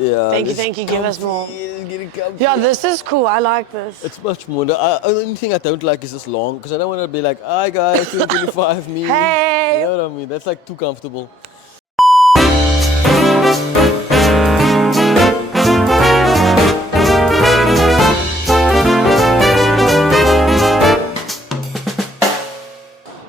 Yeah. Thank you. Give us more. Getting comfy. Yeah, this is cool. I like this. It's much more. The only thing I don't like is this long, because I don't want to be like, hi guys, 2025, me. Hey. You know what I mean? That's like too comfortable.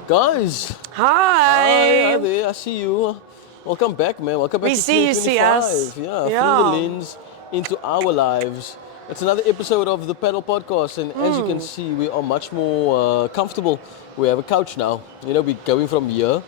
Guys. Hi. Hi there. I see you. Welcome back, man. Welcome back We to see you 2025. see us. Yeah, Yeah. through the lens into our lives. It's another episode of the Padel Podcast, and as you can see, we are much more comfortable. We have a couch now. You know, we're going from year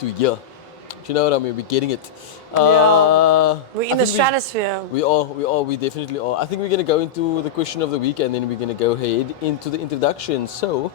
to year. Do you know what I mean? We're getting it. Yeah. We're in I the think stratosphere. we definitely are. I think we're going to go into the question of the week, and then we're going to go ahead into the introduction. So,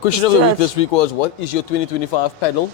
question of the week this week was, what is your 2025 Padel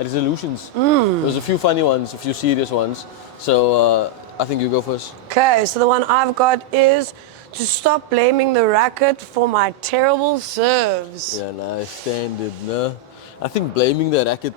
resolutions? There was a few funny ones, a few serious ones. So, I think you go first. Okay, so the one I've got is to stop blaming the racket for my terrible serves. Yeah, nice. Standard, no? I think blaming the racket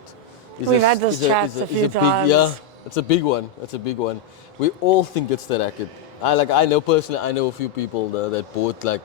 is We've had this chat a few times. Yeah, it's a big one. It's a big one. We all think it's the racket. I know personally, I know a few people that bought like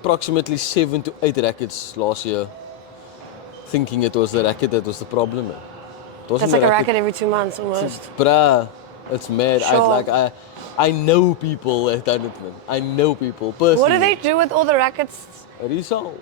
approximately 7 to 8 rackets last year, thinking it was the racket that was the problem. Man. It wasn't That's like the a racket every 2 months almost. Bruh, it's mad. Sure. I know people that done it, man. I know people personally. What do they do with all the rackets? Resell.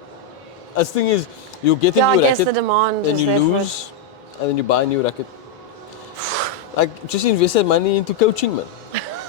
The thing is, you get a Yeah, new I guess racket, the demand and is you there for lose, and then you buy a new racket. Like, just invest that money into coaching, man.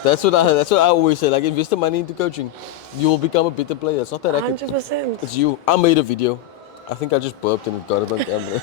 That's what I always say. Like, invest the money into coaching. You will become a better player. It's not the racket. 100%. It's you. I made a video. I think I just burped and got it on camera.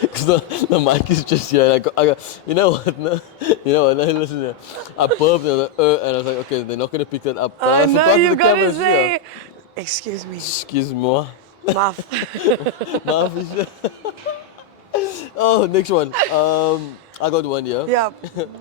Because the mic is just here. I got, you know what? No, you know what? No, listen here. I burped and I was like, okay, they're not going to pick that up. But I No, forgot you the gotta camera's say, here. excuse me, Excuse moi. muff. Marvin. Oh, next one. I got one here. Yeah.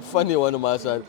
Funny one on my side.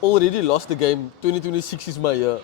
Already lost the game. 2026 is my year.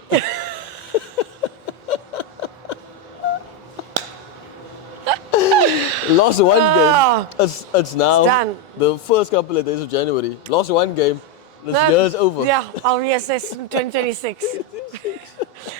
Lost one game. It's now done. the first couple of days of January. Lost one game. This year's over. Yeah, I'll reassess in 2026.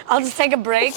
I'll just take a break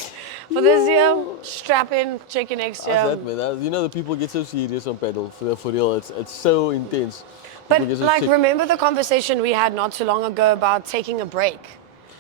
for this year, strap in, check in next year. That's that, man. You know, the people get so serious on Padel. For real, it's so intense. But People get so like, sick. remember the conversation we had not too long ago about taking a break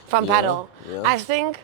from Padel? Yeah. I think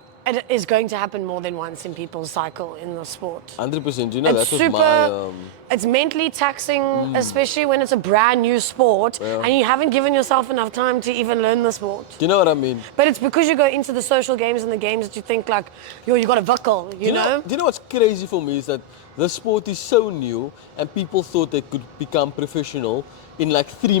it is going to happen more than once in people's cycle in the sport. 100%. You know, It's that was super. my. It's mentally taxing, especially when it's a brand new sport and you haven't given yourself enough time to even learn the sport. Do you know what I mean? But it's because you go into the social games and the games that you think like, yo, you got to buckle, you know? Do you know what's crazy for me is that the sport is so new and people thought they could become professional in like 3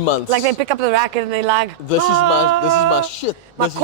months. Like they pick up the racket and they're like, This is my shit. This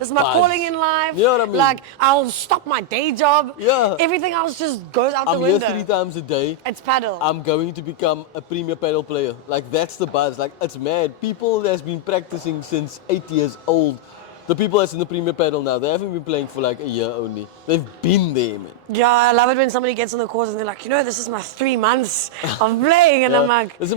is my calling in life. You know what I mean? Like I'll stop my day job. Yeah. Everything else just goes out the I'm here window. 3 times a day. It's Padel. I'm going to become a premier Padel player. Like that's the buzz. Like it's mad. People that's been practicing since 8 years old. The people that's in the premier Padel now, they haven't been playing for like a year only. They've been there, man. Yeah, I love it when somebody gets on the course and they're like, you know, this is my 3 months of playing. And I'm like, this is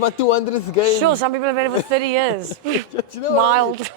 my 200th game. sure, some people have been for 30 years. You know Wild.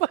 Oh,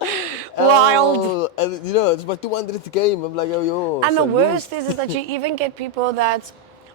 Wild. and you know, it's my 200th game. I'm like, yo. And the salute. worst is that you even get people that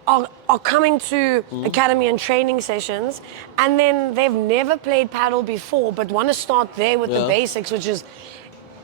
are coming to academy and training sessions and then they've never played paddle before but want to start there with the basics, which is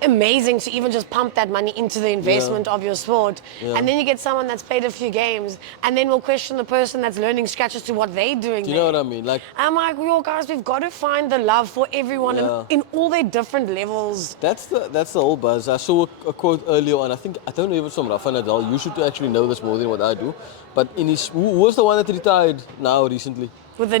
amazing to even just pump that money into the investment of your sport. And then you get someone that's played a few games and then we'll question the person that's learning scratch as to what they're doing. Do you know what I mean? Like, I'm like, yo guys, we've got to find the love for everyone in all their different levels. that's the whole buzz. I saw a quote earlier on. I don't know if it's from Rafa Nadal. You should actually know this more than what I do. But who was the one that retired now recently? With the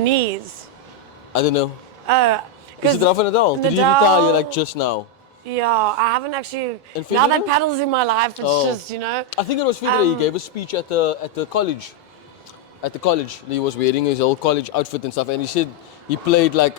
knees. I don't know. Is it Rafa Nadal? Did he retire like just now? Yeah, I haven't actually. And Now that Federer? paddle's in my life, it's just, you know. I think it was Federer. He gave a speech at the college. At the college, he was wearing his old college outfit and stuff, and he said he played like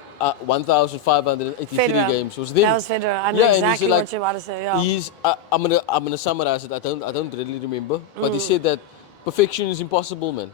1,583 Federer. games. Was them. That was Federer. I know Yeah, and he exactly said, what like, you're about to say. Yeah. I'm gonna summarize it. I don't really remember, but he said that perfection is impossible, man.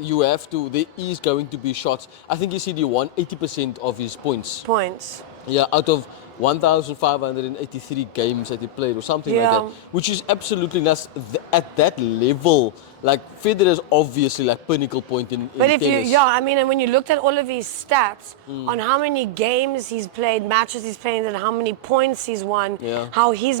You have to. There is going to be shots. I think he said he won 80% of his points. Points. Yeah, out of 1,583 games that he played or something like Yeah. that, which is absolutely nuts. At that level, like Federer is obviously like pinnacle point in But if tennis. I mean, and when you looked at all of his stats on how many games he's played, matches he's played, and how many points he's won, Yeah. how his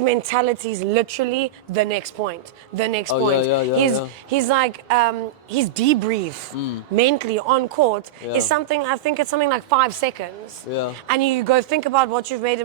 mentality is literally the next point, the next Oh, point. yeah. He's like, his debrief mentally on court Yeah. is something, I think it's something like 5 seconds. Yeah. And you go think about what you've made,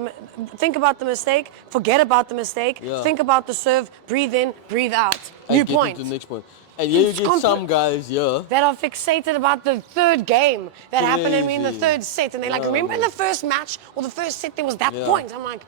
think about the mistake, forget about the mistake, Yeah. think about the serve, breathe in, breathe out. And New get point. into the next point. And yeah, you It's get some guys here. that are fixated about the third game that happened in the Crazy. third set. And they're like, Yeah, remember in man. the first match or the first set, there was that Yeah. point. I'm like,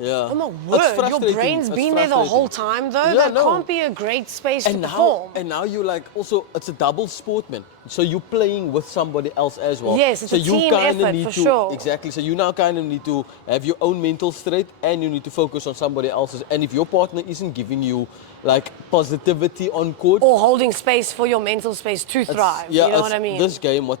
Yeah. oh my It's word, your frustrating. brain's It's been there the frustrating. whole time though. Yeah, That no. can't be a great space to And perform. now you like also it's a double sport, man. So you're playing with somebody else as well. Yes, it's so a you team kinda effort, need for to sure. exactly. So you now kind of need to have your own mental straight, and you need to focus on somebody else's. And if your partner isn't giving you like positivity on court, Or holding space for your mental space to thrive. yeah, you know what I mean? this game, what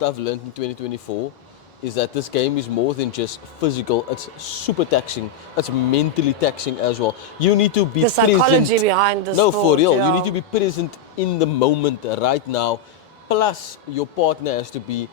I've learned in 2024 is that this game is more than just physical. It's super taxing. It's mentally taxing as well. You need to be The psychology present. behind the No, for sport, real. yeah. You need to be present in the moment right now. Plus, your partner has to be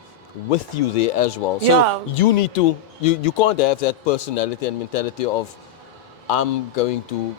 with you there as well. So Yeah. you need to. You can't have that personality and mentality of, I'm going to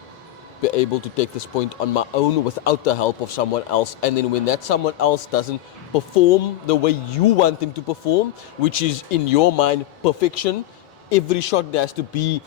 be able to take this point on my own without the help of someone else. And then when that someone else doesn't perform the way you want them to perform, which is in your mind perfection, every shot has to be,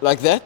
like that,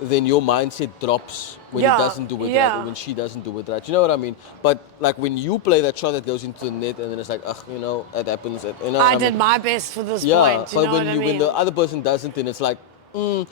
then your mindset drops when he Yeah, doesn't do it right yeah. or when she doesn't do it right. You know what I mean? But like when you play that shot that goes into the net and then it's like, it happens. I did my best for this Yeah, point. You but know when what I mean? when the other person doesn't, then it's like, you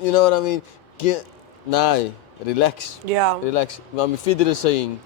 know what I mean? Relax. Yeah. Relax. I mean, Federer is saying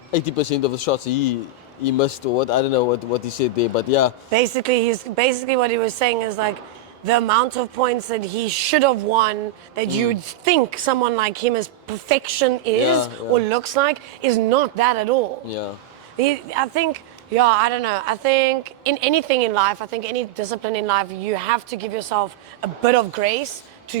80% of the shots he missed or what, I don't know what he said there, but yeah. Basically what he was saying is like the amount of points that he should have won that you'd think someone like him as perfection is Yeah, yeah. or looks like is not that at all. Yeah. I think, I don't know. I think in anything in life, I think any discipline in life, you have to give yourself a bit of grace to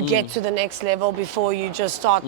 get to the next level before you just start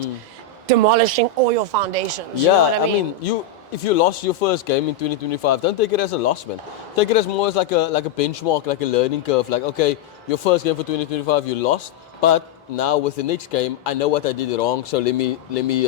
demolishing all your foundations. Yeah, You know what I mean? if you lost your first game in 2025, don't take it as a loss, man. Take it as more as like a benchmark, like a learning curve. Like, okay, your first game for 2025, you lost, but now with the next game, I know what I did wrong, so let me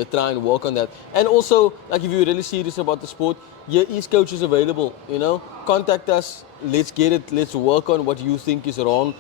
try and work on that. And also, like if you're really serious about the sport, here is coaches available, contact us, let's get it, let's work on what you think is wrong,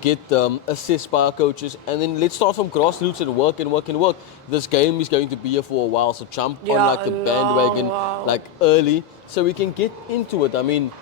get assessed by our coaches, and then let's start from grassroots and work and work and work. This game is going to be here for a while, so jump on Yeah, like the a bandwagon long while. like early, so we can get into it. I mean,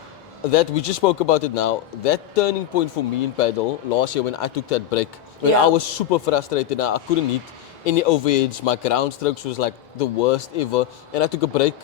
that we just spoke about it now. That turning point for me in Padel last year when I took that break, when Yeah. I was super frustrated, I couldn't hit any overheads. My ground strokes was like the worst ever, and I took a break.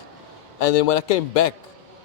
And then when I came back,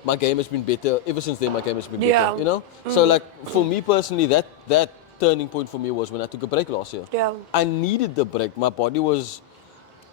my game has been better. Ever since then, my game has been Yeah. better. So like for me personally, that turning point for me was when I took a break last year. Yeah. I needed the break. My body was.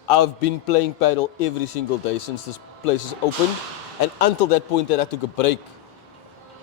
I've been playing paddle every single day since this place is opened, and until that point that I took a break,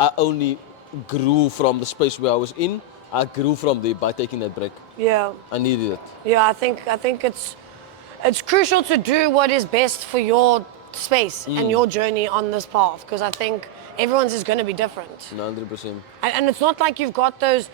I only grew from the space where I was in. I grew from there by taking that break. Yeah. I needed it. Yeah, I think it's crucial to do what is best for your space and your journey on this path, because I think everyone's is going to be different. 100%. And it's not like you've got those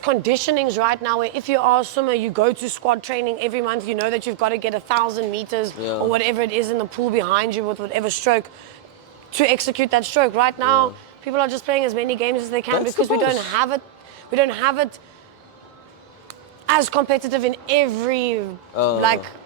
conditionings right now where if you are a swimmer, you go to squad training every month, you know that you've got to get 1,000 meters Yeah. or whatever it is in the pool behind you with whatever stroke to execute that stroke. Right now, people are just playing as many games as they can That's because the we don't boss. have it. We don't have it as competitive in every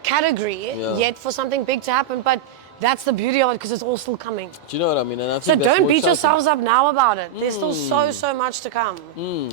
category Yeah. yet for something big to happen. But that's the beauty of it, because it's all still coming. Do you know what I mean? And I So think that's don't more beat exciting. yourselves up now about it. There's still so much to come.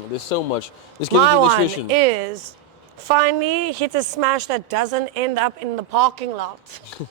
There's so much. Let's get My into this one question. is finally hit a smash that doesn't end up in the parking lot. You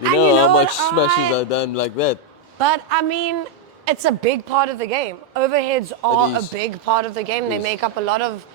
and know, you know how what? much smashes are done like that. But I mean, it's a big part of the game. Overheads are a is. big part of the game. They is. make up a lot of,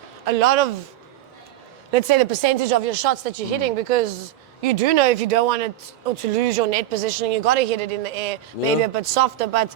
let's say, the percentage of your shots that you're hitting, because you do know if you don't want it or to lose your net positioning, you got to hit it in the air, maybe a bit softer. But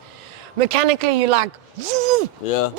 mechanically you're like, Yeah.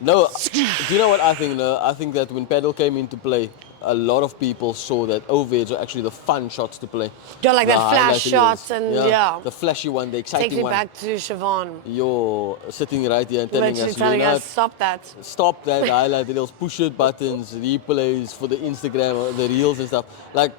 No, do you know what I think? No, I think that when Padel came into play, a lot of people saw that overheads are actually the fun shots to play. you're like The that flash highlight shots reels. and yeah. The flashy one, the Takes exciting me one. back to Siobhan. You're sitting right here and telling Literally us, telling you know, us, stop that. stop that highlight reels, push it buttons, replays for the Instagram, the reels and stuff. Like,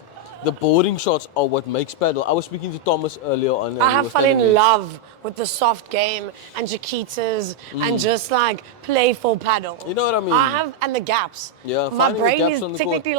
the boring shots are what makes Padel. I was speaking to Thomas earlier on. And I he have was fallen telling in me, love with the soft game and Chiquitas and just like playful paddle. You know what I mean? I have, and the gaps. Yeah, My finding the brain gaps is on the court. technically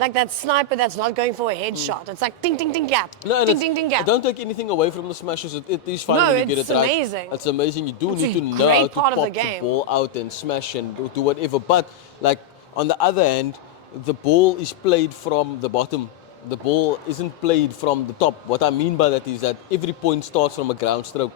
like that sniper that's not going for a headshot. It's like ding, ding, ding, gap. No, and Ding, ding, ding, gap. don't take anything away from the smashes. It is fun No, when you get it's it right. amazing. It's amazing. You do It's need a to know great how to part of pop the game. ball out and smash and do whatever. But like on the other hand, the ball is played from the bottom. The ball isn't played from the top. What I mean by that is that every point starts from a ground stroke.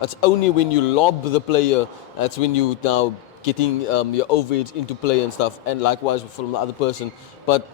It's only when you lob the player, that's when you now getting your overheads into play and stuff, and likewise from the other person. But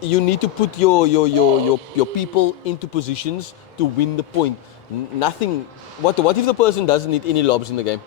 you need to put your people into positions to win the point. Nothing. What if the person doesn't need any lobs in the game?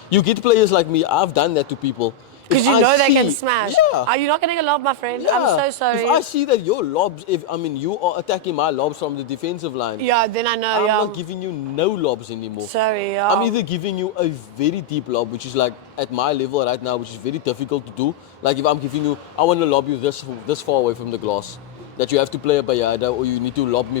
You get players like me. I've done that to people. Because If you I know they can see- smash. Yeah. Are you not getting a lob, my friend? Yeah. I'm so sorry. If I see that your lobs, you are attacking my lobs from the defensive line, Yeah, then I know, I'm yeah. not giving you no lobs anymore. Sorry, yeah. I'm either giving you a very deep lob, which is like at my level right now, which is very difficult to do. Like if I'm giving you, I want to lob you this far away from the glass, that you have to play a bayada or you need to lob me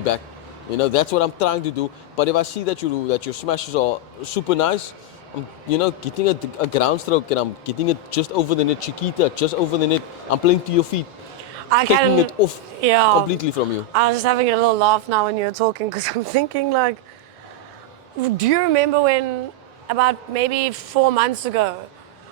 back. You know, that's what I'm trying to do. But if I see that your smashes are super nice, I'm, getting a ground stroke and I'm getting it just over the net, Chiquita, just over the net. I'm playing to your feet, taking it off completely from you. I was just having a little laugh now when you were talking because I'm thinking like, do you remember when about maybe 4 months ago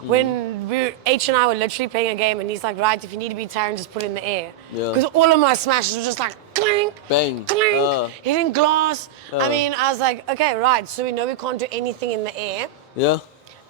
when H and I were literally playing a game and he's like, right, if you need to beat Taryn, just put it in the air. Yeah. Because all of my smashes were just like clink, Bang. clink, hitting glass. I mean, I was like, okay, right, so we know we can't do anything in the air. Yeah.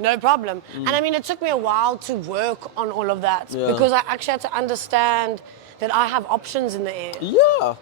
No problem. And I mean, it took me a while to work on all of that Yeah. because I actually had to understand that I have options in the air. Yeah.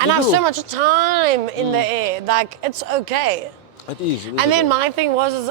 And I have do. so much time in the air. Like, it's okay. It is. And then my thing was,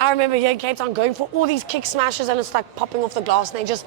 I remember here in Cape Town going for all these kick smashes and it's like popping off the glass and they just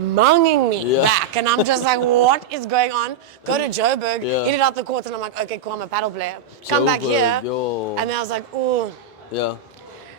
munging me back. And I'm just like, what is going on? Go to Joburg, hit it out the court and I'm like, okay, cool, I'm a paddle player. Come back here. And then I was like, ooh. Yeah.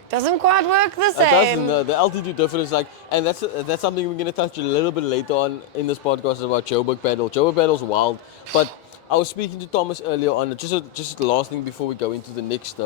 Doesn't quite work the It same. doesn't. The altitude difference, like, and that's something we're going to touch a little bit later on in this podcast about Joburg Padel. Joburg Padel's wild, but I was speaking to Thomas earlier on. Just the last thing before we go into the next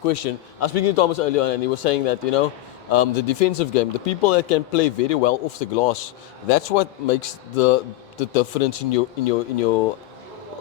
question. I was speaking to Thomas earlier on, and he was saying that the defensive game, the people that can play very well off the glass, that's what makes the difference in your.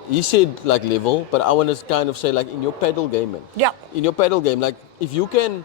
He said like level, but I want to kind of say like in your paddle game, man. Yeah. In your paddle game, like if you can.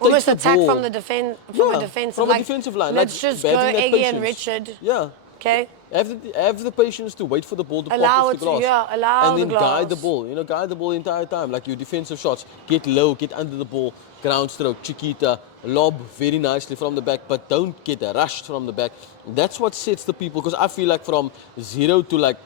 Almost the attack ball. from a defensive from like, a defensive line. Let's like just go having that Eggy and patience. Richard. Yeah. Okay. Have the patience to wait for the ball to Allow pop off it the to- glass. yeah, allow and then the guide the glass. ball. Guide the ball the entire time. Like your defensive shots. Get low, get under the ball, ground stroke, Chiquita, lob very nicely from the back, but don't get rushed from the back. That's what sets the people, because I feel like from 0 to like,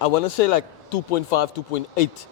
I want to say like 2.5, 2.8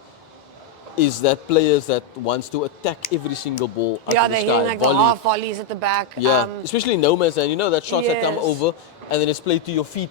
is that players that wants to attack every single ball out Yeah, of the they're sky. hitting like volley. the half volleys at the back. Yeah, especially no man's land. That shots that come Yes. over and then it's played to your feet.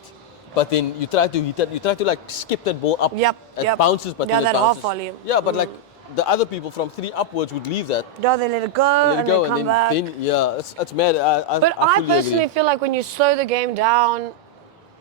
But then you try to hit that, you try to like skip that ball up. Yep, It yep. bounces, but Yeah, then it that half bounces. volley. Yeah, but like the other people from 3 upwards would leave that. No, they let it go Let and it go, they come and back. then yeah, it's mad. But I fully personally agree. feel like when you slow the game down,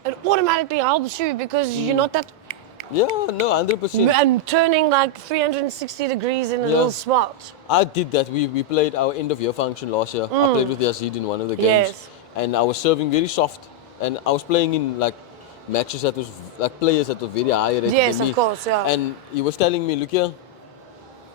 it automatically helps you because you're not that Yeah, no, 100%. and turning like 360 degrees in a little spot. I did that. We played our end of year function last year. I played with Yazid in one of the games. Yes. And I was serving very soft. And I was playing in like matches that was like players that were very high rated Yes, than of me. course, yeah. And he was telling me, look here,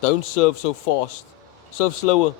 don't serve so fast. Serve slower.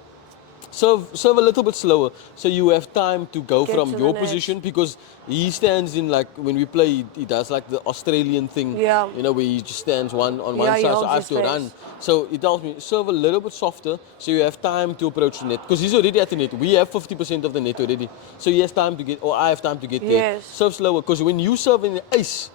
Serve a little bit slower, so you have time to go Get from to your the net. position, because he stands in like when we play, he does like the Australian thing, Yeah. where he just stands one on one Yeah, he side, so holds I have his to face. run. So he tells me serve a little bit softer, so you have time to approach the net, because he's already at the net. We have 50% of the net already, so he has time to get, or I have time to get there. Yes. Serve slower, because when you serve in the ace,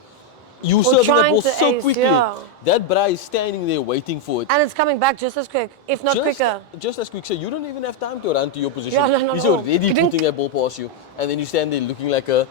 You Or serving that trying ball to so ace, quickly. yeah. That bra is standing there waiting for it. And it's coming back just as quick, if not quicker. Just as quick. So you don't even have time to run to your position. Yeah, no, not He's at all. already Ka-dink. putting that ball past you. And then you stand there looking like a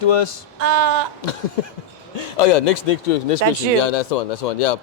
twist. Oh yeah, next question. You. Yeah, that's the one. Yeah.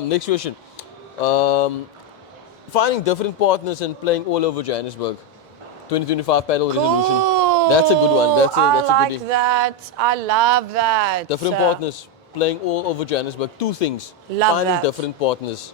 Next question. Finding different partners and playing all over Johannesburg. 2025 paddle resolution. That's a good one. That's I a like goodie. that. I love that. Different partners playing all over Johannesburg. Two things. Love Finding that. different partners.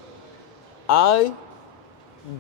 I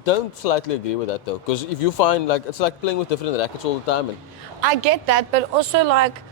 don't slightly agree with that though, because if you find like it's like playing with different rackets all the time, and I get that, but also like,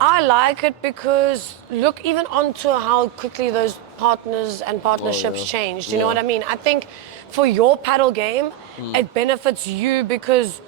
I like it because look even onto how quickly those partners and partnerships changed. You know what I mean? I think for your paddle game, it benefits you because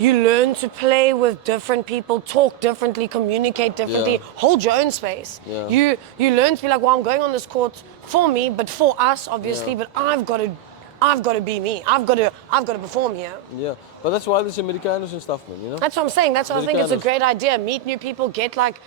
you learn to play with different people, talk differently, communicate differently, hold your own space. Yeah. You learn to be like, well, I'm going on this court for me, but for us, obviously. But I've got to be me. I've got to perform here. yeah. But that's why there's Americanos and stuff, man. You know. That's what I'm saying. That's why I think it's a Americanos. great idea. Meet new people, get like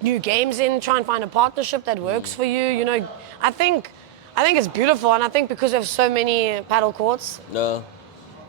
new games in, try and find a partnership that works for you. You know, I think it's beautiful, and I think because we have so many paddle courts,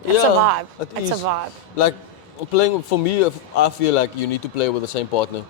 it's a vibe. It's a vibe. Like playing for me, I feel like you need to play with the same partner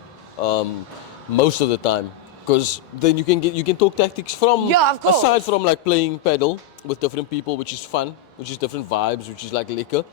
most of the time, because then you can talk tactics from of course. aside from like playing paddle with different people, which is fun, which is different vibes, which is like liquor,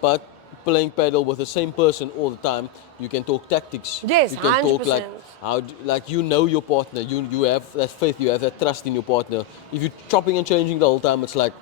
but playing paddle with the same person all the time, you can talk tactics. Yes, you can talk 100%. like you know your partner, you have that faith, you have that trust in your partner. If you're chopping and changing the whole time, it's like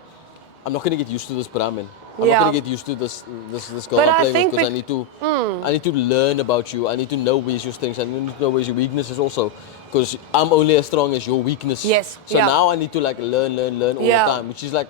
I'm not gonna get used to this Brahmin. I'm not gonna get used to this girl But I'm I playing think with, because I need to learn about you. I need to know where's your strengths. I need to know where's your weaknesses also, because I'm only as strong as your weakness. Yes, So now I need to like learn all the time, which is like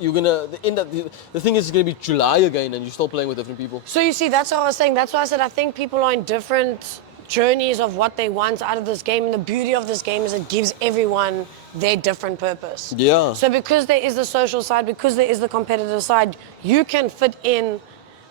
you're gonna the thing is it's gonna be July again and you're still playing with different people. So you see, that's what I was saying. That's why I said I think people are in different journeys of what they want out of this game, and the beauty of this game is it gives everyone their different purpose. Yeah. So because there is the social side, because there is the competitive side, you can fit in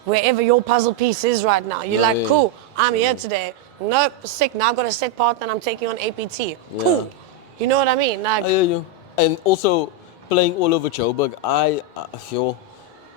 wherever your puzzle piece is right now. You're cool, I'm here today. Nope, sick, now I've got a set partner and I'm taking on APT. Cool. You know what I mean? Like, I hear you. And also playing all over Joburg, I feel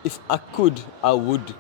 if I could, I would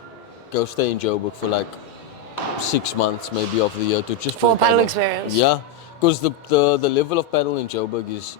go stay in Joburg for like 6 months maybe of the year to just for play paddle experience. Yeah, because the level of paddle in Joburg is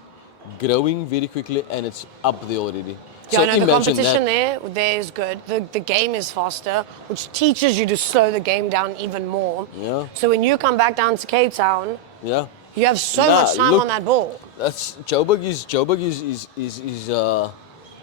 growing very quickly and it's up there already. Yeah, so no, the imagine competition that. there is good. The game is faster, which teaches you to slow the game down even more. Yeah. So when you come back down to Cape Town, Yeah. you have so much time on that ball. That's Joburg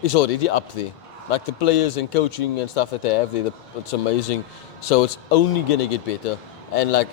is already up there. Like the players and coaching and stuff that they have there, it's amazing. So it's only gonna get better. And like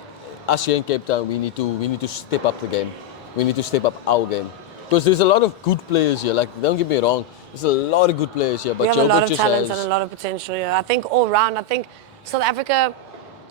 us here in Cape Town, we need to step up the game. We need to step up our game. Because there's a lot of good players here. Like don't get me wrong, there's a lot of good players here. But We have Joburg a lot of just talent has, and a lot of potential here. I think all round, I think South Africa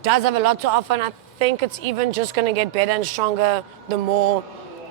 does have a lot to offer, and I think it's even just going to get better and stronger the more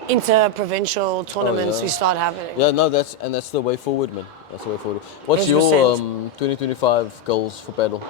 inter-provincial tournaments we start having. Yeah, no, that's the way forward, man. That's the way forward. What's 100%. your 2025 goals for paddle?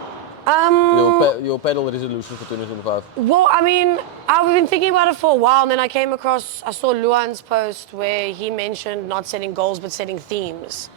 Your paddle resolution for 2025? Well, I mean, I've been thinking about it for a while, and then I saw Luan's post where he mentioned not setting goals but setting themes.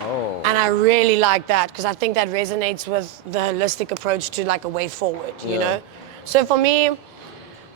Oh. And I really like that because I think that resonates with the holistic approach to like a way forward, you know? So for me,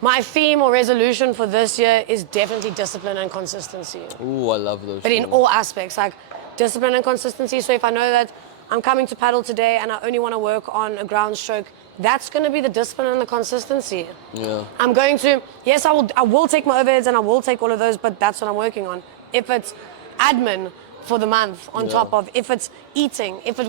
my theme or resolution for this year is definitely discipline and consistency. Ooh, I love those. But in all aspects, like discipline and consistency. So if I know that I'm coming to paddle today and I only want to work on a ground stroke, that's going to be the discipline and the consistency. Yeah. I'm going to, yes, I will take my overheads and I will take all of those, but that's what I'm working on. If it's admin for the month on top of, if it's eating, if it's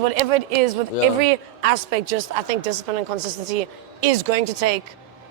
whatever it is, with every aspect, just I think discipline and consistency is going to take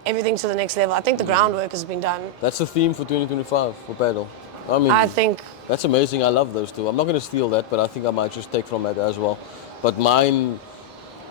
everything to the next level. I think the groundwork has been done. That's the theme for 2025 for paddle. I think that's amazing. I love those two. I'm not going to steal that, but I think I might just take from that as well. But mine,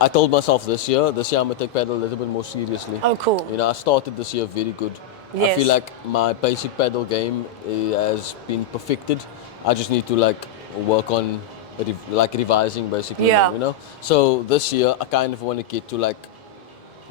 I told myself this year I'm going to take paddle a little bit more seriously. Oh, cool. You know, I started this year very good. Yes. I feel like my basic paddle game has been perfected. I just need to like work on revising basically. Yeah. You know. So this year I kind of want to get to like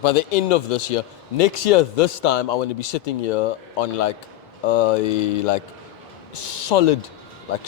by the end of this year. Next year, this time, I want to be sitting here on like solid, like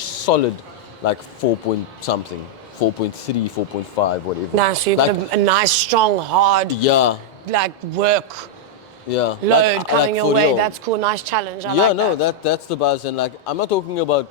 4 point something, 4.3, 4.5, whatever. Nice. So you've got a nice, strong, hard, yeah, like work yeah, load coming your for way. real. That's cool. Nice challenge. I Yeah, like no, that. that's the buzz, and like I'm not talking about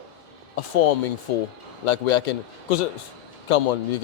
a farming 4, like where I can, because come on, we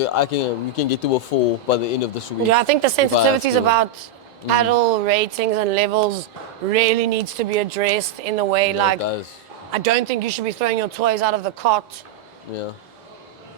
can get to a 4 by the end of this week. Yeah, I think the if I have sensitivities to. about paddle ratings and levels really needs to be addressed in the way Yeah, it like does. I don't think you should be throwing your toys out of the cot Yeah.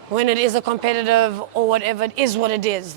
when it is a competitive or whatever. It is what it is.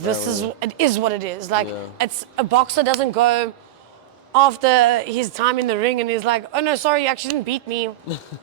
It is what it is. Like Yeah. it's a boxer doesn't go after his time in the ring and he's like, oh no, sorry, you actually didn't beat me.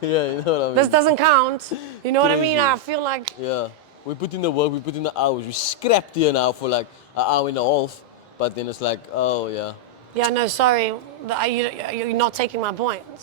Yeah, you know what I mean. This doesn't count. You know what I mean? Crazy. I feel like Yeah, we put in the work, we put in the hours. We scrapped here now for like an hour and a half, but then it's like, oh yeah. yeah, no, sorry, you're not taking my points.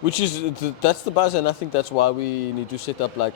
Which is, that's the buzz, and I think that's why we need to set up like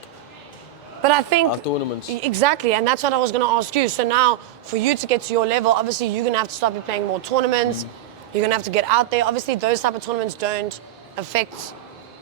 But I think our tournaments. Exactly, and that's what I was going to ask you. So now, for you to get to your level, obviously you're going to have to start playing more tournaments. You're going to have to get out there. Obviously, those type of tournaments don't affect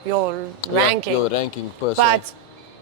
your ranking. Your ranking per se. But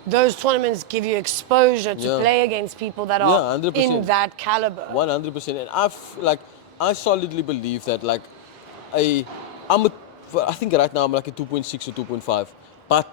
those tournaments give you exposure to play against people that are 100%. in that caliber. 100%, and I solidly believe that like I think right now I'm like a 2.6 or 2.5, but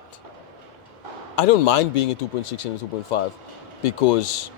I don't mind being a 2.6 and a 2.5 because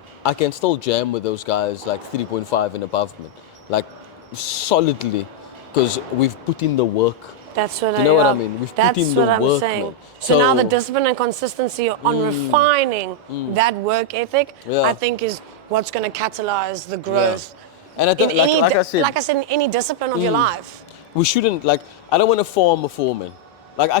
I can still jam with those guys like 3.5 and above me, like solidly, because we've put in the work. That's what you know what I mean? We've That's put in the what I'm work, saying. man. So now the discipline and consistency on refining that work ethic, I think, is what's going to catalyze the growth. And I don't, like I said, in any discipline of your life. we shouldn't like. I don't want to form a 4, man. Like I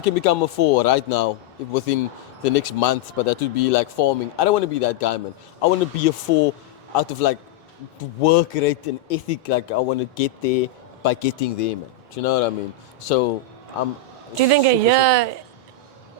can become a 4 right now within the next month, but that would be like forming. I don't want to be that guy, man. I want to be a 4 out of like work rate and ethic. Like I want to get there by getting there, man. Do you know what I mean? So Do you think a year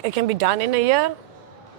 it can be done in a year?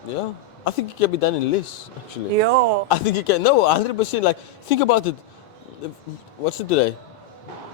Yeah, I think it can be done in less, actually. Yo. I think it can. No, 100%. Like think about it. What's it today?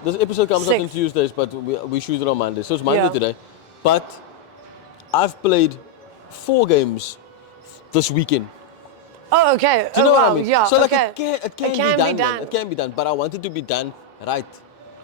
This episode comes out on 6th. Tuesdays, but we shoot it on Monday. So it's Monday Yeah. today. But I've played 4 games this weekend. Oh, okay. Do you know wow. what I mean? Yeah. So like okay. it can be done, man. It can be done, but I want it to be done right.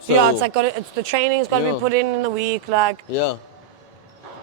So, yeah, it's like it's the training's got to be put in the week, like. Yeah.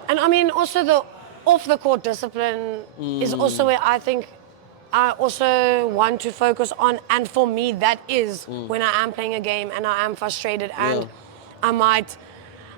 And I mean, also the off the court discipline is also where I think I also want to focus on, and for me that is when I am playing a game and I am frustrated and I might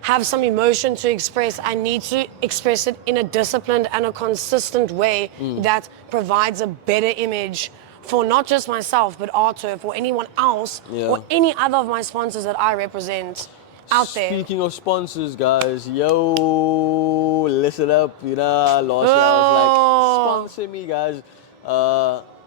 have some emotion to express. I need to express it in a disciplined and a consistent way that provides a better image for not just myself, but Arthur, for anyone else, or any other of my sponsors that I represent out there. Speaking of sponsors, guys, yo, listen up. You know, last year I was like, sponsor me, guys.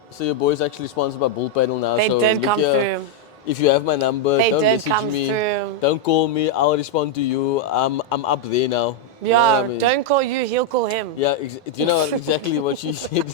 So your boy's actually sponsored by Bull Padel now. They so did look come here. through. If you have my number, They don't did message come me. through. Don't call me. I'll respond to you. I'm up there now. You know Yeah, what I mean? don't call you, he'll call him. Yeah, you know exactly what she said.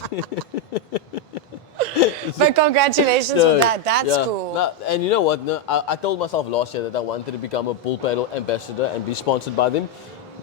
But congratulations with that. That's cool. No, and you know what? No, I told myself last year that I wanted to become a Bull Padel ambassador and be sponsored by them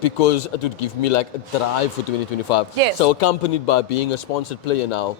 because it would give me like a drive for 2025. Yes. So accompanied by being a sponsored player now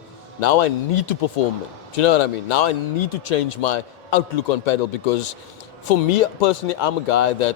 I need to perform. Do you know what I mean? Now I need to change my outlook on paddle because for me personally, I'm a guy that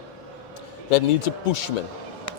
needs a push, man.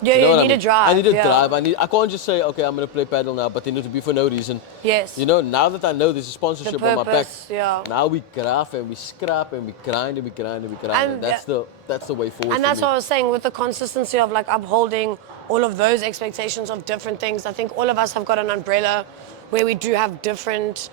Yeah, You know you what I need mean? a drive. I need a yeah. drive. I can't just say, okay, I'm going to play paddle now, but then it will be for no reason. Yes. You know, now that I know there's a sponsorship on my back, purpose, yeah. now we graph and we scrap and we grind and we grind and we grind. And And that's the way forward. And for that's me. what I was saying with the consistency of like upholding all of those expectations of different things. I think all of us have got an umbrella where we do have different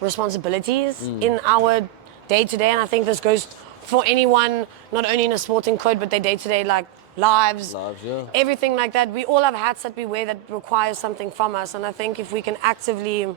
responsibilities in our day-to-day. And I think this goes for anyone, not only in a sporting code, but their day-to-day like lives, yeah. everything like that. We all have hats that we wear that require something from us. And I think if we can actively,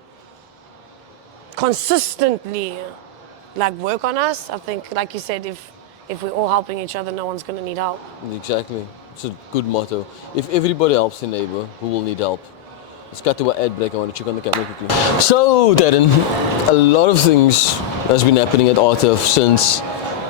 consistently like work on us, I think, like you said, if we're all helping each other, no one's going to need help. Exactly. It's a good motto. If everybody helps their neighbor, who will need help? Let's cut to an ad break. I want to check on the camera quickly. So, Darren, a lot of things that's been happening at RTF since.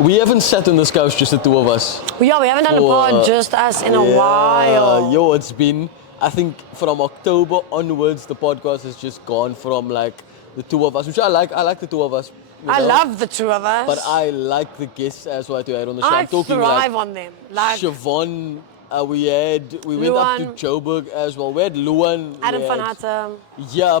We haven't sat on this couch, just the two of us. Yeah, we haven't done a pod just us in a while. Yo, it's been, I think from October onwards, the podcast has just gone from like the two of us, which I like the two of us. I love the two of us. But I like the guests as well to add on the show. I I'm talking thrive like on them. Like Siobhan, we went up to Joburg as well. We had Luan. Adam van Hatten. Yeah,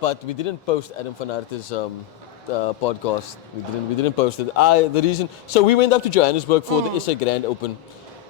but we didn't post Adam van Harten's podcast. We didn't post it. The reason. So we went up to Johannesburg for the SA Grand Open.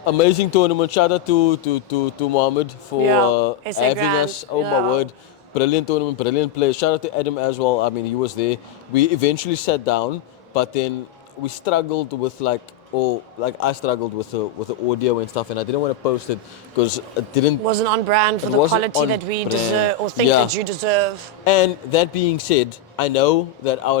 Amazing tournament. Shout out to Mohammed for having Grand. us. Oh my word. Brilliant tournament, brilliant play. Shout out to Adam as well. I mean, he was there. We eventually sat down, but then we struggled with I struggled with the audio and stuff, and I didn't want to post it because it wasn't on brand for the quality that we deserve or think that you deserve. And that being said, I know that our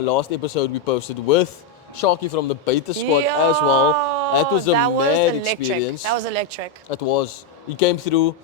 last episode we posted with Sharky from the Beta Squad as well. That was mad experience. That was electric. It was. He came through.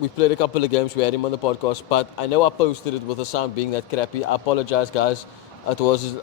We played a couple of games. We had him on the podcast, but I know I posted it with the sound being that crappy. I apologize, guys. It was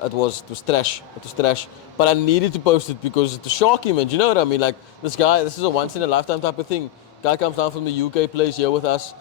trash. It was trash. But I needed to post it because it's Sharky, man. Do you know what I mean? Like this guy, this is a once in a lifetime type of thing. Guy comes down from the UK, plays here with us.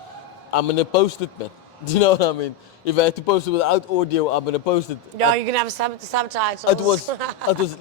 I'm gonna post it, man. Do you know what I mean? If I had to post it without audio, I'm gonna post it. Yeah, you can have subtitles. It was subtitles.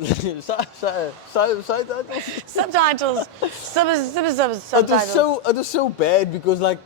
Subtitles. It was so bad because like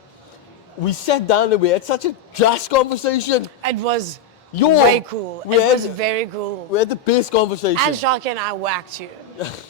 we sat down and we had such a just conversation. It was way cool. It was very cool. We had the best conversation. And Sharky and I whacked you.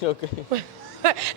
Okay.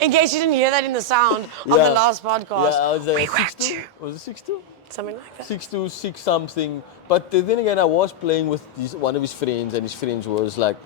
In case you didn't hear that in the sound of the last podcast. Yeah, I was we whacked you. Was it 6-2? Something like that. 6-2, 6 something. But then again, I was playing with one of his friends, and his friends was like,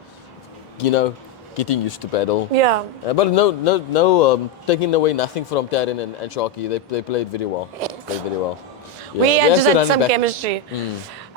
getting used to paddle. Yeah. But no, taking away nothing from Taryn and Sharky. They played very well. Yeah. We just had some chemistry.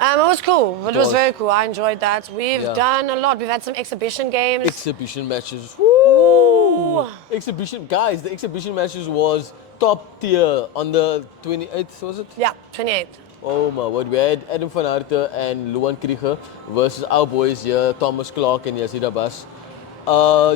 It was cool. It was very cool. I enjoyed that. We've done a lot. We've had some exhibition games. Exhibition matches. Woo! Exhibition, guys, the exhibition matches was top tier on the 28th, was it? Yeah, 28th. Oh my word, we had Adam van Harten and Luan Krieger versus our boys here, Thomas Clark and Yazid Abbas.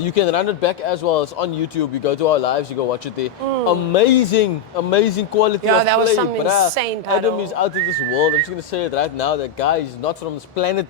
You can run it back as well. It's on YouTube. You go to our lives, you go watch it there. Amazing quality of play. Yeah, that was some insane paddle. Adam is out of this world. I'm just going to say it right now. That guy is not from this planet.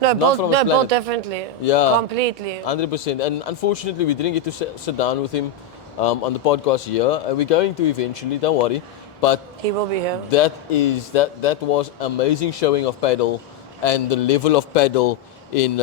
No, both definitely. Yeah. Completely. 100%. And unfortunately, we didn't get to sit down with him on the podcast here. And we're going to eventually, don't worry. But he will be here. That was amazing showing of paddle and the level of paddle in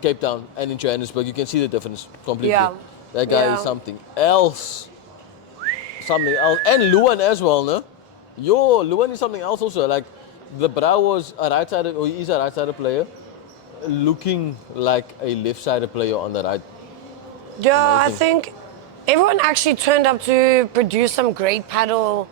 Cape Town and in Johannesburg. You can see the difference completely. Yeah. That guy is something else. Something else. And Luan as well, no? Luan is something else also. Like the bra was a right-sided, or he is a right-sided player, looking like a left-sided player on the right. Yeah, amazing. I think everyone actually turned up to produce some great paddle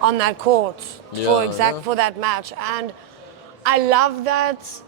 on that court for that match. And I love that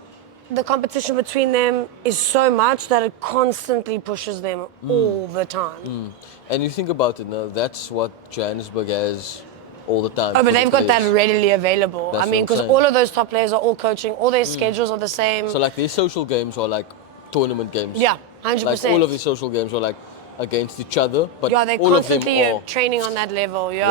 the competition between them is so much that it constantly pushes them all the time. And you think about it now, that's what Johannesburg has all the time. Oh, but they've got that readily available. That's I mean, because all of those top players are all coaching, all their schedules are the same. So like their social games are like tournament games. Yeah, 100%. Like all of these social games are like against each other, but they're all constantly of them are training on that level.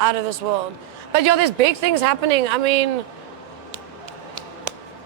Out of this world. But there's big things happening. I mean,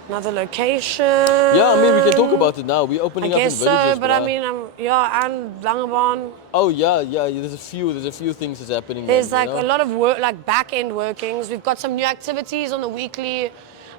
another location. Yeah, I mean we can talk about it now. We're opening up in villages. I guess so, but I mean, and Langebaan. Oh yeah. There's a few things that's happening. There's a lot of work, like back end workings. We've got some new activities on the weekly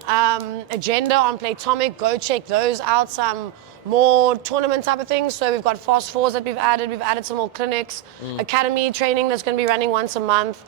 agenda on Playtomic. Go check those out. Some more tournament type of things. So we've got fast fours that we've added. We've added some more clinics, academy training that's going to be running once a month.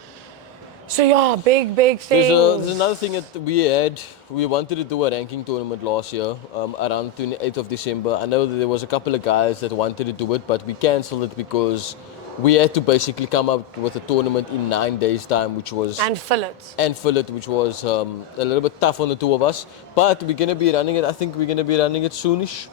So big things. There's another thing that we had. We wanted to do a ranking tournament last year, around 28th of December. I know that there was a couple of guys that wanted to do it, but we cancelled it because we had to basically come up with a tournament in 9 days' time, which was... And fill it, which was a little bit tough on the two of us. But we're going to be running it, I think we're going to be running it soonish.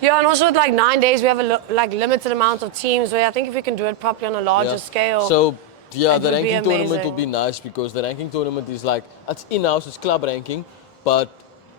Yeah, and also with 9 days, we have a limited amount of teams where I think if we can do it properly on a larger scale... So, the ranking tournament will be nice because the ranking tournament is it's in-house, it's club ranking, but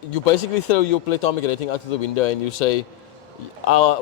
you basically throw your platonic rating out of the window and you say,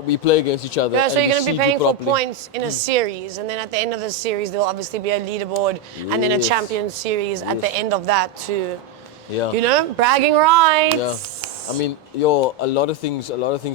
we play against each other. Yeah, so and you're going to we be seed you paying for properly. points in a series, and then at the end of the series, there'll obviously be a leaderboard, and then a Yes. champion series at the end of that to, Yeah. you know, bragging rights. Yeah. I mean, a lot of things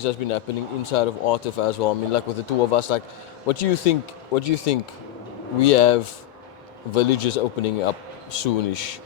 has been happening inside of Artif as well. I mean, like with the two of us, like, what do you think we have villages opening up soonish?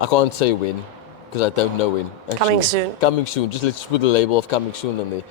I can't say when, because I don't know when. Actually. Coming soon. Coming soon. Just let's put the label of coming soon on there.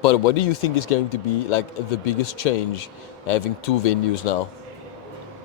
But what do you think is going to be like the biggest change having two venues now?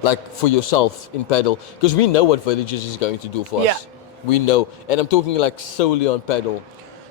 Like for yourself in Padel, because we know what villages is going to do for Yeah. us. We know, and I'm talking like solely on Padel.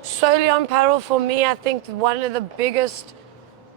Solely on Padel, for me, I think one of the biggest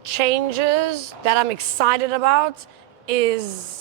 changes that I'm excited about is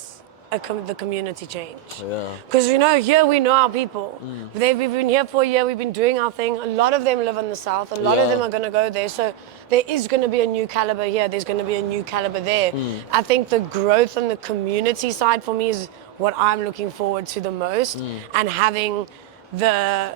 the community change. Yeah. Because, you know, here we know our people. We've been here for a year, we've been doing our thing. A lot of them live in the south, a lot of Yeah. them are going to go there. So there is going to be a new caliber here, there's going to be a new caliber there. I think the growth on the community side for me is what I'm looking forward to the most, and having the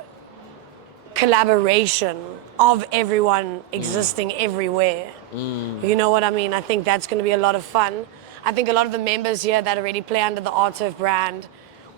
collaboration of everyone existing everywhere. You know what I mean? I think that's going to be a lot of fun. I think a lot of the members here that already play under the Artif brand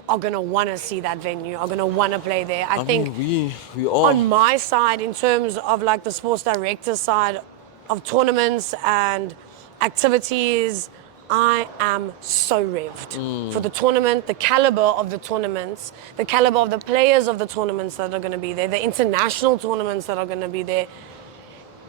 are going to want to see that venue, are going to want to play there. I think mean, we are. on my side, in terms of like the sports director side of tournaments and activities, I am so revved for the tournament, the caliber of the tournaments, the caliber of the players of the tournaments that are going to be there, the international tournaments that are going to be there.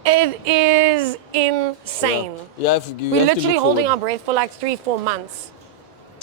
It is insane. Yeah. We're literally holding our breath for like 3-4 months.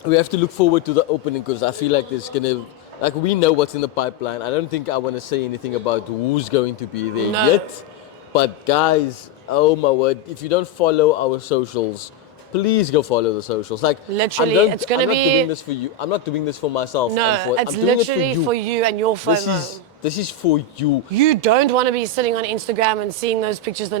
We have to look forward to the opening, because I feel like there's gonna, like, we know what's in the pipeline. I don't think I want to say anything about who's going to be there yet. But guys, oh my word, if you don't follow our socials, please go follow the socials. Like, Literally, it's gonna I'm not be. doing this for you. I'm not doing this for myself. No, it's literally for you and your FOMO. This is for you. You don't want to be sitting on Instagram and seeing those pictures the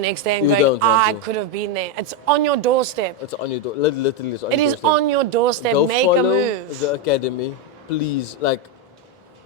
next day and You going, don't want I to. could have been there. It's on your doorstep. It's on your door. Literally, it's on It your is doorstep. on your doorstep. Go Make a follow move. the academy, please. Like,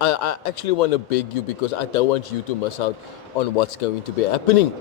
I actually want to beg you, because I don't want you to miss out on what's going to be happening.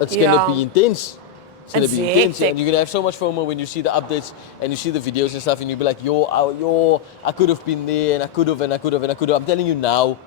It's going to be intense. It's going to be intense. hectic. And you're going to have so much FOMO when you see the updates and you see the videos and stuff, and you'll be like, I could have been there, and I could have, and I could have, and I could have. I'm telling you now,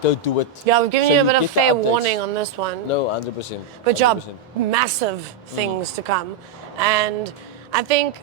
don't do it. Yeah, we've given So you a bit get of the fair updates. warning on this one. No, 100%. But job, 100%. massive things to come. And I think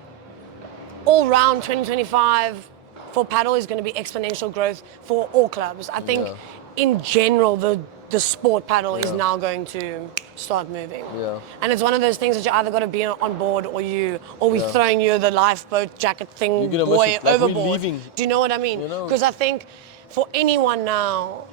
all round 2025 for Padel is going to be exponential growth for all clubs. I think in general, the sport Padel is now going to start moving. Yeah. And it's one of those things that you either got to be on board, or we're throwing you the lifeboat jacket thing, You're gonna miss boy, it. Like, we're overboard. leaving. Do you know what I mean? You know. Because I think for anyone now,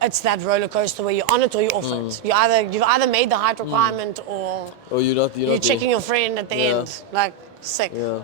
it's that roller coaster where you're on it or you're off it. You've either made the height requirement or You're not you're checking your friend at the Yeah. end. Like, sick. Yeah,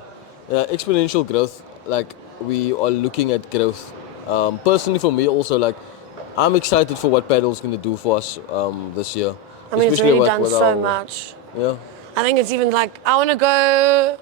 exponential growth. Like, we are looking at growth. Personally, for me, also, like, I'm excited for what Padel's going to do for us this year. I mean, it's Especially really done with so our- much. Yeah, I think it's even like, I want to go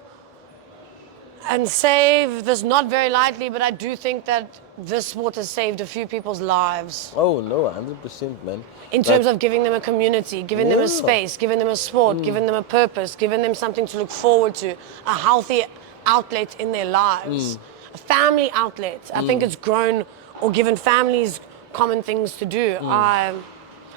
and save this not very lightly, but I do think that this sport has saved a few people's lives. oh no, 100%, man. In terms of giving them a community, giving them a Yeah. space, giving them a sport, giving them a purpose, giving them something to look forward to, a healthy outlet in their lives, a family outlet. I think it's grown or given families common things to do.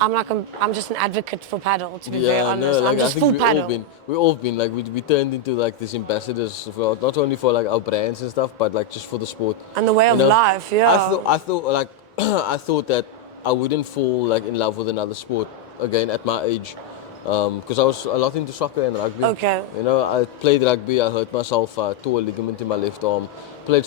I'm just an advocate for Padel, to be very honest. like, I'm just I full think Padel. we've all been like, we turned into like these ambassadors for, not only for like our brands and stuff, but like just for the sport. And the way of life, yeah. I thought like, I thought that I wouldn't fall like in love with another sport again at my age. Because I was a lot into soccer and rugby. Okay. You know, I played rugby, I hurt myself, I tore a ligament in my left arm. Played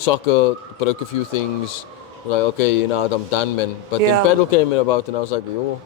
soccer, broke a few things. Like, okay, you know, I'm done, man. But Yeah. then Padel came in about, and I was like, yo,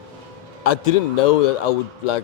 I didn't know that I would like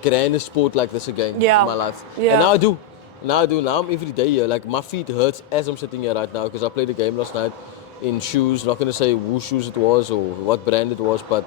get in a sport like this again Yeah. in my life. Yeah. And now I do. Now I'm every day here. Like, my feet hurts as I'm sitting here right now, because I played a game last night in shoes. Not gonna say whose shoes it was or what brand it was, but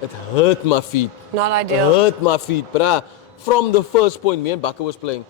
it hurt my feet. Not It ideal. hurt my feet, bruh. From the first point, me and Baka was playing.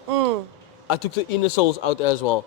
I took the inner soles out as well.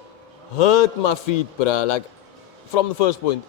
Hurt my feet, bruh. Like, from the first point,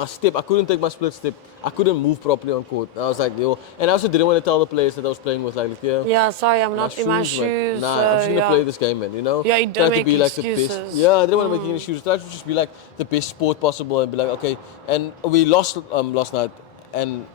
my step, I couldn't take my split step. I couldn't move properly on court. And I was like, yo. And I also didn't want to tell the players that I was playing with, like, yeah, sorry, I'm not in my shoes. Nah, I'm just gonna play this game, man. You know. Yeah, you don't try make to be like excuses. the best. Yeah, I didn't want to make any excuses. Try to just be like the best sport possible and be like, okay. And we lost last night, and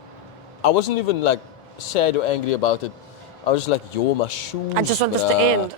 I wasn't even like sad or angry about it. I was just like, yo, my shoes. I just want this to end.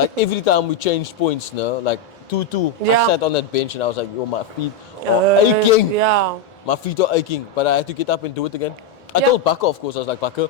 Like every time we changed points, no, like 2-2. Yeah. I sat on that bench and I was like, yo, my feet are aching. Yeah. My feet are aching, but I had to get up and do it again. I told Bakker, of course, I was like, Bakker,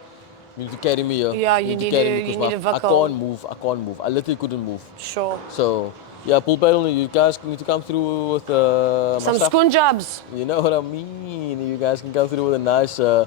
you need to carry me here. Yeah, you need to I can't move. I literally couldn't move. Sure. So, yeah, pool paddle, you guys need to come through with some stuff. schoon jobs. You know what I mean? You guys can come through with a nice, you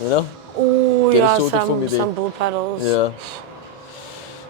know? Oh, yeah, some bull paddles. Yeah.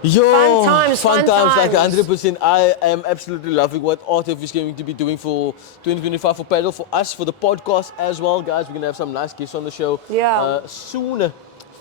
Yo, fun times, like 100%. I am absolutely loving what Artif is going to be doing for 2025 for Padel, for us, for the podcast as well, guys. We're going to have some nice guests on the show. Yeah. Soon,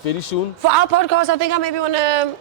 very soon. For our podcast, I think I maybe want to,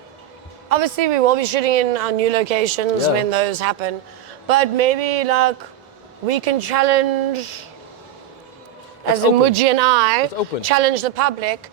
obviously we will be shooting in our new locations when those happen, but maybe like we can challenge, as in Muji and I, challenge the public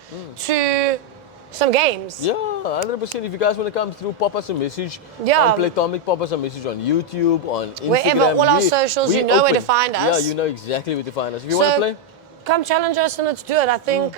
to some games. Yeah, 100%. If you guys want to come through, pop us a message Yeah. on Playtomic, pop us a message on YouTube, on Instagram. Wherever, all our socials, you know where to find us. Yeah, you know exactly where to find us. If you want to play, come challenge us and let's do it. I think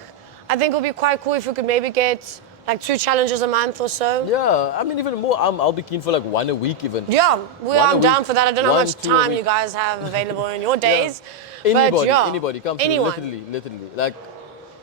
it would be quite cool if we could maybe get like 2 challenges a month or so. yeah, I mean even more. I'll be keen for like 1 a week even. Yeah, I'm down for that. I don't know how 1, much 2 a time week. you guys have available in your days. Anybody, but anybody, come through. anyone. Literally. Like,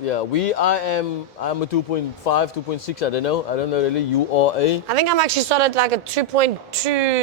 yeah, I'm a 2.5, 2.6. I don't know really. You are a. I think I'm actually started like a 2.27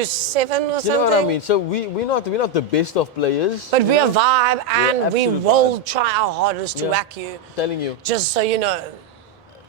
or something. You know what I mean? So we're not the best of players. But we're a vibe, and we absolute will vibes. try our hardest to whack you. Telling you. Just so you know.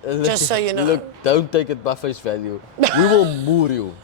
Just so you know. Look, don't take it by face value. We will moor you.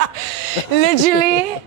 Literally.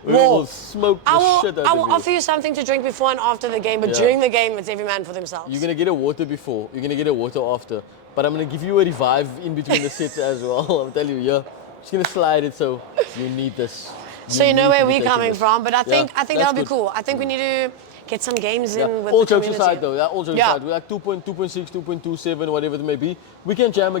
We will smoke the shit out I of will you. offer you something to drink before and after the game, but during the game, it's every man for themselves. You're gonna get a water before. You're gonna get a water after. But I'm gonna give you a revive in between the sets as well. I'm telling you, yeah. Just gonna slide it so you need this. So you know need where to be we're taking coming this. from, but I think that's that'll be good. cool. I think we need to get some games in with all the jokes community. aside though, all jokes aside, we're like 2.6, 2.27, whatever it may be. We can jam a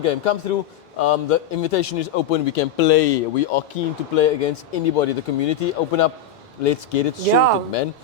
game. Come through. The invitation is open. We can play. We are keen to play against anybody. The community, open up. Let's get it sorted, man.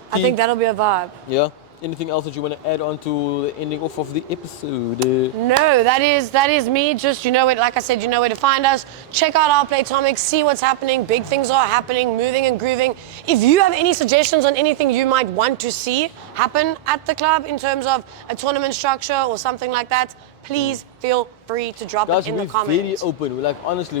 I think that'll be a vibe. Yeah. Anything else that you want to add on to the ending off of the episode? No, that is me. Just, you know it, like I said, you know where to find us. Check out our Playtomics, see what's happening. Big things are happening, moving and grooving. If you have any suggestions on anything you might want to see happen at the club in terms of a tournament structure or something like that, please feel free to drop it in the comments. We're very open. We're like, honestly,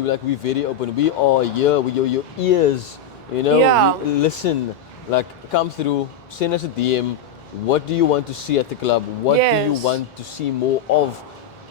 we're very open. We are here. We're your ears. You know, we listen. Like, come through, send us a DM. What do you want to see at the club? What do you want to see more of?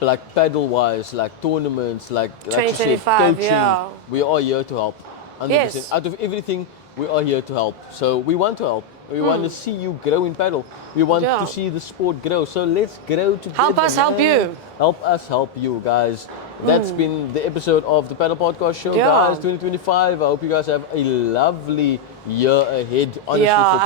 Like paddle-wise, like tournaments, like 2025, coaching. We are here to help. 100%. Yes. Out of everything, we are here to help. So we want to help. We want to see you grow in paddle. We want to see the sport grow. So let's grow together. Help us help you. Help us help you, guys. That's been the episode of the Paddle Podcast Show, guys. 2025. I hope you guys have a lovely year ahead. Honestly, for I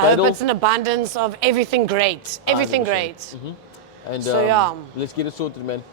paddle. hope it's an abundance of everything great. Everything 100%. great. And So, let's get it sorted, man.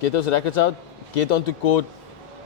Get those rackets out. Get onto court.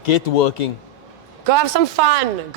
Get working. Go have some fun.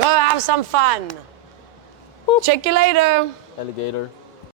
Check you later. Alligator.